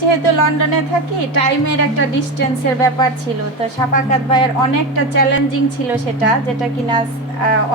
যেহেতু লন্ডনে থাকি, টাইমের একটা ডিস্টেন্সের ব্যাপার ছিল, তো সাফাকাত ভাইয়ের অনেকটা চ্যালেঞ্জিং ছিল সেটা, যেটা কিনা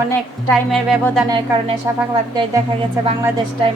অনেক টাইমের ব্যবধানের কারণে সাফাকাত ভাই দেখা গেছে বাংলাদেশ টাইম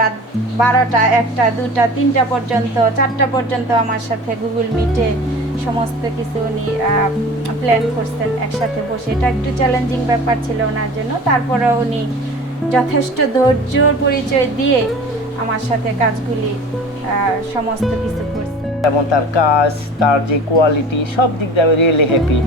রাত 12টা, 1টা, 2টা, 3টা পর্যন্ত, 4টা পর্যন্ত আমার সাথে গুগল মিটে সমস্ত কিছু উনি প্ল্যান করছেন একসাথে বসে। এটা একটু চ্যালেঞ্জিং ব্যাপার ছিল ওনার জন্য। তারপরেও উনি যথেষ্ট ধৈর্যর পরিচয় দিয়ে আমার সাথে কাজগুলি সমস্ত কিছু করছে। এবং তার কাজ, তার যে কোয়ালিটি, সব দিক দিয়ে আমি রিয়েলি হ্যাপি।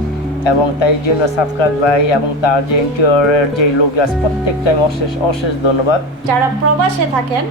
এবং তাই জন্য সাফকাত ভাই এবং তার যে ইন্টেরিয়রের যে লোক আছে প্রত্যেকটা আমি অশেষ অশেষ ধন্যবাদ। যারা প্রবাসে থাকেন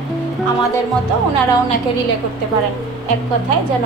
আমাদের মতো, ওনারা ওনাকে রিলে করতে পারেন, এক কথায় যেন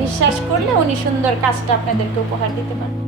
বিশ্বাস করলে উনি সুন্দর কাজটা আপনাদেরকে উপহার দিতে পারেন।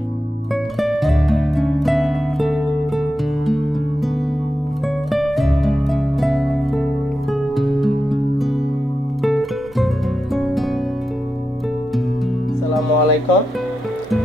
আসসালামু আলাইকুম,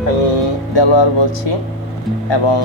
আমি দেলোয়ার বলছি এবং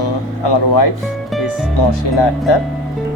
আমার ওয়াইফ ইস মহসিনা আক্তার।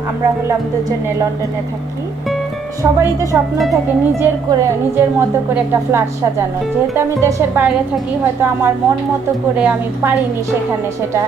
আমরা হলাম দুজনে লন্ডনে থাকি। সবারই তো স্বপ্ন থাকে নিজের মতো করে একটা ফ্ল্যাট সাজানো। যেহেতু আমি দেশের বাইরে থাকি, হয়তো আমার মন মতো করে আমি পারিনি সেখানে সেটা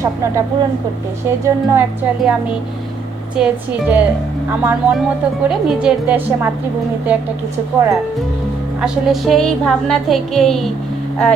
স্বপ্নটা পূরণ করতে। সেই জন্য অ্যাকচুয়ালি আমি চেয়েছি যে আমার মন মতো করে নিজের দেশে মাতৃভূমিতে একটা কিছু করার। আসলে সেই ভাবনা থেকেই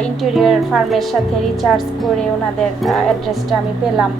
ইন্টেরিয়র ফার্মের সাথে রিচার্জ করে ওনাদের অ্যাড্রেসটা আমি পেলাম।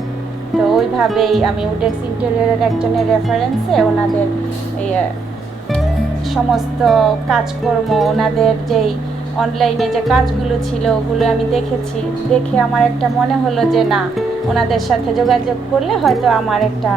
তো ওইভাবেই আমি WoodX ইন্টেরিয়রের একজনের রেফারেন্সে ওনাদের এই সমস্ত কাজকর্ম, ওনাদের যেই অনলাইনে যে কাজগুলো ছিল ওগুলো আমি দেখে আমার একটা মনে হলো যে না, ওনাদের সাথে যোগাযোগ করলে হয়তো আমার একটা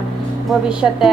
ভবিষ্যতে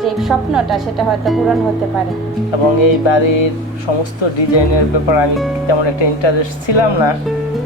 যে স্বপ্নটা সেটা হয়তো পূরণ হতে পারে। এবং এই বাড়ির সমস্ত ডিজাইনের ব্যাপারে আমি তেমন একটা ইন্টারেস্ট ছিলাম না,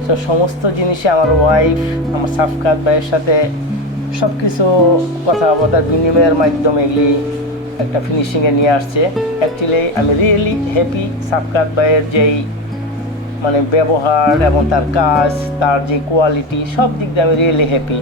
তো সমস্ত জিনিসে আমার ওয়াইফ আমার সাফকাত ভাইয়ের সাথে সব কিছু কথাবার্তার বিনিময়ের মাধ্যমে এগুলি একটা ফিনিশিংয়ে নিয়ে আসছে। অ্যাকচুয়ালি আমি রিয়েলি হ্যাপি। সাফকাত ভাইয়ের যেই মানে ব্যবহার এবং তার কাজ, তার যে কোয়ালিটি, সব দিক দিয়ে আমি রিয়েলি হ্যাপি।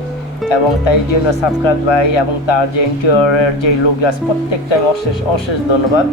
এবং তাই জন্য সাফকাত ভাই এবং তার যে ইন্টেরিয়রের যে লোক আছে প্রত্যেকটা আমি অশেষ অশেষ ধন্যবাদ।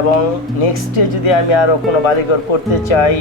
এবং নেক্সটে যদি আমি আরও কোনো বাড়িঘর করতে চাই,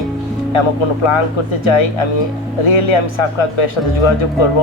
এমন কোনো প্ল্যান করতে চাই, আমি সাফকাত ভাইয়ের সাথে যোগাযোগ করব।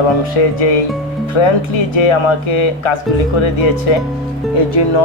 এবং সে যেই ফ্রেন্ডলি যে আমাকে কাজগুলি করে দিয়েছে, এর জন্য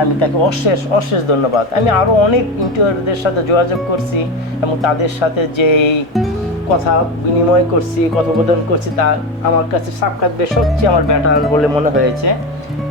আমি তাকে অশেষ অশেষ ধন্যবাদ। আমি আরও অনেক ইন্টেরিয়রদের সাথে যোগাযোগ করছি এবং তাদের সাথে যেই কথা বিনিময় করছি, কথোপকথন করছি, তা আমার কাছে সাফকাত ভাই সবচেয়ে আমার বেটার বলে মনে হয়েছে।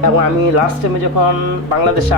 এবং আমি লাস্ট টাইমে যখন বাংলাদেশে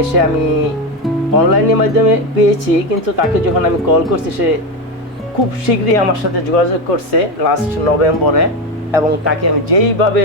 এসে আমি অনলাইনের মাধ্যমে পেয়েছি, কিন্তু তাকে যখন আমি কল করছি সে খুব শীঘ্রই আমার সাথে যোগাযোগ করছে লাস্ট নভেম্বরে। এবং তাকে আমি যেইভাবে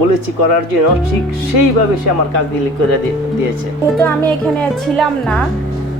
বলেছি করার জন্য ঠিক সেইভাবে সে আমার কাজগুলি করে দিয়েছে। যেহেতু আমি এখানে ছিলাম না,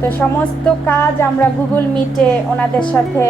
তো সমস্ত কাজ আমরা গুগল মিটে ওনাদের সাথে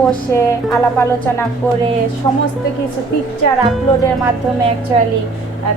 বসে আলাপ আলোচনা করে সমস্ত কিছু পিকচার আপলোডের মাধ্যমে অ্যাকচুয়ালি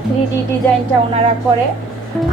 3D ডিজাইনটা ওনারা করে।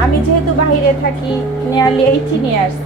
আমি যেহেতু বাইরে থাকি নিয়ারলি 18 ইয়ার্স,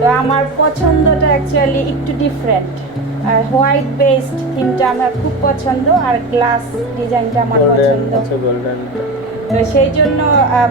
তো আমার পছন্দটা অ্যাকচুয়ালি একটু ডিফারেন্ট। হোয়াইট বেসড থিমটা আমার খুব পছন্দ, আর গ্লাস ডিজাইনটা আমার পছন্দ। তো সেই জন্য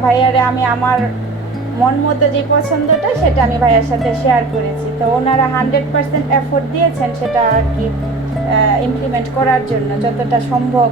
ভাইয়ারে আমি আমার মন মতো যে পছন্দটা সেটা আমি ভাইয়ার সাথে শেয়ার করেছি। তো ওনারা 100% এফোর্ট দিয়েছেন সেটা আর কি ইমপ্লিমেন্ট করার জন্য, যতটা সম্ভব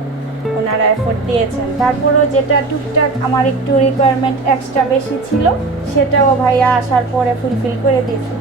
ওনারা এফোর্ট দিয়েছেন। তারপরেও যেটা টুকটাক আমার একটু রিকোয়ারমেন্ট এক্সট্রা বেশি ছিল সেটাও ভাইয়া আসার পরে ফুলফিল করে দিয়েছে।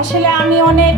আসলে আমি অনেক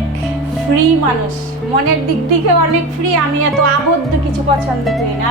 ফ্রি মানুষ, মনের দিক থেকে অনেক ফ্রি। আমি এত আবদ্ধ কিছু পছন্দ করি না।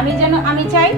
আমি চাই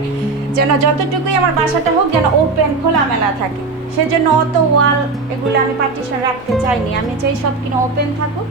যেন যতটুকুই আমার বাসাটা হোক যেন ওপেন খোলামেলা থাকে। সেজন্য অত ওয়াল এগুলো আমি পার্টিশন রাখতে চাইনি। আমি চাই সব কিনা ওপেন থাকুক,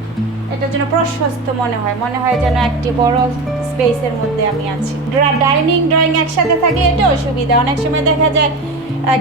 এটা যেন প্রশস্ত মনে হয় যেন একটি বড় স্পেসের মধ্যে আমি আছি। ডাইনিং ড্রয়িং একসাথে থাকলে এটাও সুবিধা। অনেক সময় দেখা যায়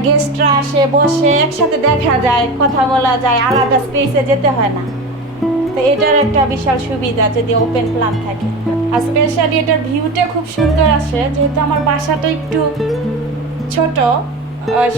গেস্টরা আসে, বসে একসাথে দেখা যায়, কথা বলা যায়, আলাদা স্পেসে যেতে হয় না। তো এটার একটা বিশাল সুবিধা যদি ওপেন প্ল্যান থাকে। আর স্পেশালি এটার ভিউটা খুব সুন্দর আসে। যেহেতু আমার বাসাটা একটু ছোট,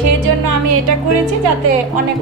সেই জন্য আমি এটা করেছি যাতে অনেক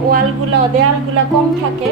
দেয়ালগুলো কম থাকে,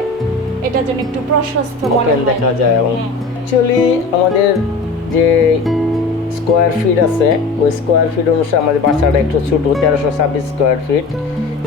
এটা যেন একটু প্রশস্ত মনে হয় দেখা যায়। এবং অ্যাকচুয়ালি আমাদের যে স্কোয়ার ফিট আছে, ওই স্কোয়ার ফিট অনুসারে আমাদের বাসাটা একটু ছোটো, 1326 স্কোয়ার ফিট।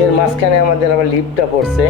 এর মাঝখানে আমাদের আবার লিফটটা পড়ছে।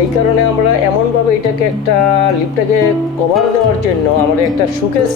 এই কারণে আমরা এমনভাবে এটাকে একটা লিফটটাকে কভার দেওয়ার জন্য আমরা একটা শোকেস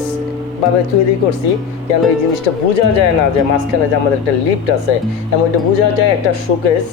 ভাবে তৈরি করছি, কেন এই জিনিসটা বোঝা যায় না যে মাঝখানে যে আমাদের একটা লিফট আছে, এবং এটা বোঝা যায় একটা শোকেস।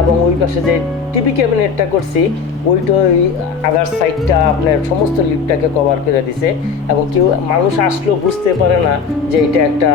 এবং ওই পাশে যে টিভি ক্যাবিনেটটা করছি, ওইটা ওই আদার সাইডটা আপনার সমস্ত লিফটটাকে কভার করে দিছে, এবং কেউ মানুষ আসলেও বুঝতে পারে না যে এটা একটা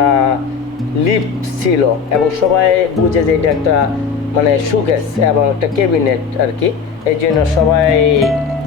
লিফট ছিল, এবং সবাই বুঝে যে এটা একটা মানে শোকেস এবং একটা ক্যাবিনেট আর কি। এই জন্য সবাই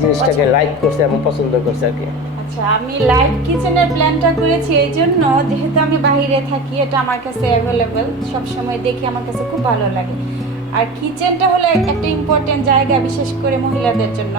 জিনিসটাকে লাইক করছে এবং পছন্দ করছে আর কি। আচ্ছা, আমি লাইভ কিচেনের প্ল্যানটা করেছি এই জন্য, যেহেতু আমি বাইরে থাকি, এটা আমার কাছে অ্যাভেলেবল, সবসময় দেখি, আমার কাছে খুব ভালো লাগে। আর কিচেনটা হলো একটা ইম্পর্টেন্ট জায়গা, বিশেষ করে মহিলাদের জন্য।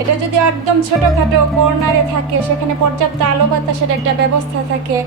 এটা যদি একদম ছোটোখাটো কর্নারে থাকে, সেখানে পর্যাপ্ত আলো বাতাসের একটা ব্যবস্থা থাকে,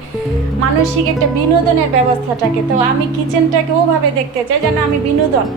মানসিক একটা বিনোদনের ব্যবস্থা থাকে। তো আমি কিচেনটাকে ওভাবে দেখতে চাই যেন আমি বিনোদন,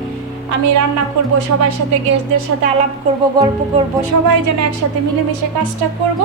আমি রান্না করব, সবার সাথে গেস্টদের সাথে আলাপ করব, গল্প করব, সবাই যেন একসাথে মিলেমিশে কাজটা করব।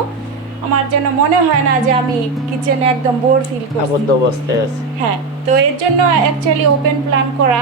আমার যেন মনে হয় না যে আমি কিচেনে একদম বোর ফিল করছি, আবদ্ধ অবস্থায় আছে। হ্যাঁ, তো এর জন্য অ্যাকচুয়ালি ওপেন প্ল্যান করা।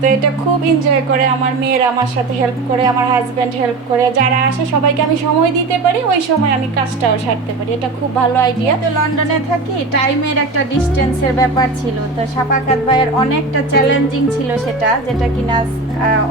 তো এটা খুব এনজয় করে, আমার মেয়েরা আমার সাথে হেল্প করে, আমার হাজব্যান্ড হেল্প করে, যারা আসে সবাইকে আমি সময় দিতে পারি, ওই সময় আমি কাজটাও সারতে পারি। এটা খুব ভালো আইডিয়া। তো লন্ডনে থাকি, টাইমের একটা ডিস্টেন্সের ব্যাপার ছিল, তো সাফাকাত ভাইয়ের অনেকটা চ্যালেঞ্জিং ছিল সেটা, যেটা কিনা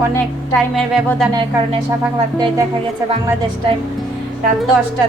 অনেক টাইমের ব্যবধানের কারণে সাফাকাত ভাই দেখা গেছে বাংলাদেশ টাইম রাত 10টা,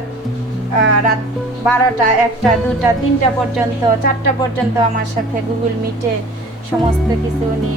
রাত 12টা, 1টা, 2টা, 3টা পর্যন্ত, 4টা পর্যন্ত আমার সাথে গুগল মিটে সমস্ত কিছু উনি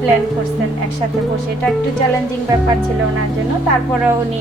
প্ল্যান করছেন একসাথে বসে। এটা একটু চ্যালেঞ্জিং ব্যাপার ছিল ওনার জন্য, তারপরেও উনি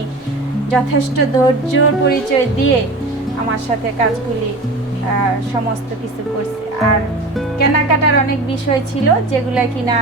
যথেষ্ট ধৈর্যর পরিচয় দিয়ে আমার সাথে কাজগুলি সমস্ত কিছু করছে। আর কেনাকাটার অনেক বিষয় ছিল, যেগুলো কিনা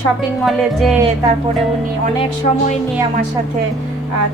শপিং মলে যে তারপরে উনি অনেক সময় নিয়ে আমার সাথে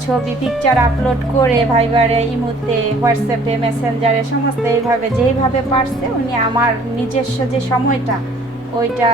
ছবি পিকচার আপলোড করে ভাইবারে, ইমোতে, হোয়াটসঅ্যাপে, মেসেঞ্জারে সমস্ত এইভাবে যেইভাবে পারছে উনি আমার নিজস্ব যে সময়টা ওইটা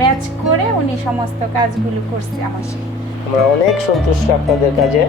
ম্যাচ করে উনি সমস্ত কাজগুলো করছে আমার সাথে। আমরা অনেক সন্তুষ্ট আপনাদের কাজে।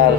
আর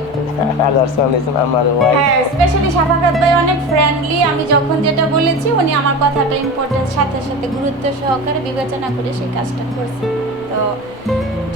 আমার ওয়াইফ, হ্যাঁ, স্পেশালি সাফাকাত ভাই অনেক ফ্রেন্ডলি। আমি যখন যেটা বলেছি উনি আমার কথাটা ইম্পর্টেন্স সাথে সাথে গুরুত্ব সহকারে বিবেচনা করে সেই কাজটা করছে। তো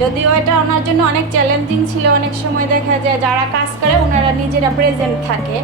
যদিও এটা ওনার জন্য অনেক চ্যালেঞ্জিং ছিল, অনেক সময় দেখা যায় যারা কাজ করে ওনারা নিজেরা প্রেজেন্ট থাকে,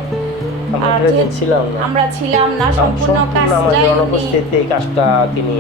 আমরা ছিলাম না, সম্পূর্ণ কাজটাই অনুপস্থিতিতে এই কাজটা তিনি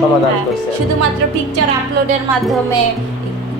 সমাধান করেছেন। শুধুমাত্র পিকচার আপলোডের মাধ্যমে,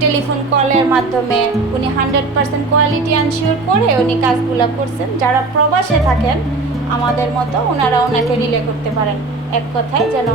টেলিফোন কলের মাধ্যমে উনি 100% কোয়ালিটি এনশিওর করে উনি কাজগুলো করছেন। যারা প্রবাসে থাকেন আমাদের মতো, ওনারা ওনাকে রিলে করতে পারেন, এক কথায় যেন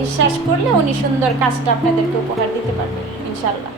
বিশ্বাস করলে উনি সুন্দর কাজটা আপনাদেরকে উপহার দিতে পারবেন ইনশাল্লাহ।